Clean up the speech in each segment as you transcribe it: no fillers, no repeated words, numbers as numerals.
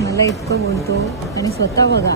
मला इतकं बोलतो आणि स्वतः बघा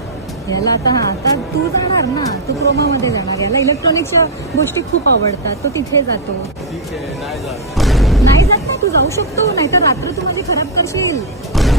याला आता तू जाणार ना, तू क्रोमामध्ये जाणार. याला इलेक्ट्रॉनिक्सच्या गोष्टी खूप आवडतात, तो तिथे जातो. ठीक आहे, नाही जात. नाही जात नाही, तू जाऊ शकतो, नाहीतर रात्र तू माझी खराब करशील,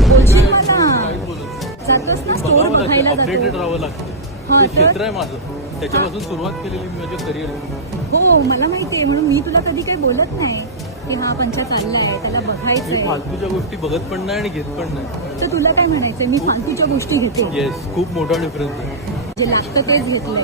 बोलशील मला. काहीच बोलत नाही. जातोस ना स्टोर बघायला अपडेटेड जातो. राहावं लागतं. हा ते तर क्षेत्र आहे माझं, त्याच्यापासून सुरुवात केलेली मी माझ्या करिअर. हो मला माहितीये, म्हणून मी तुला कधी काही बोलत नाही की हा पंचा चाललाय त्याला मी बघायचंय. फालतूच्या गोष्टी बघत पण नाही आणि घेत पण नाही. तर तुला काय म्हणायचंय, मी फालतूच्या गोष्टी घेते, येस, खूप मोठा डिफरन्स आहे. जे लागतं तेच घेतलंय.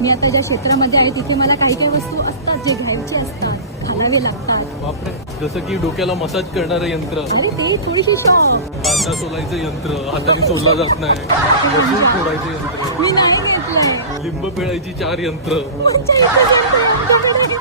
मी आता ज्या क्षेत्रामध्ये आहे तिथे मला काही काही वस्तू असतात जे घ्यायचे असतात, घालावे लागतात. बापरे, जसं की डोक्याला मसाज करणारं यंत्र, अरे ते थोडीशी शॉप. कांदा सोलायचं यंत्र, हाताने सोलला जात नाही, लसूण फोडायचं यंत्र, मी नाही घेतलंय. लिंब पिळायची 4 यंत्र. कोणत्या एकच यंत्र आहे आमच्याकडे?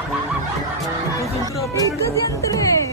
एकच यंत्र आपल्याकडे? एकच यंत्र आहे.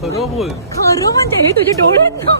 खरं बोल. खरं म्हणजे हे तुझे डोळे आहेत ना.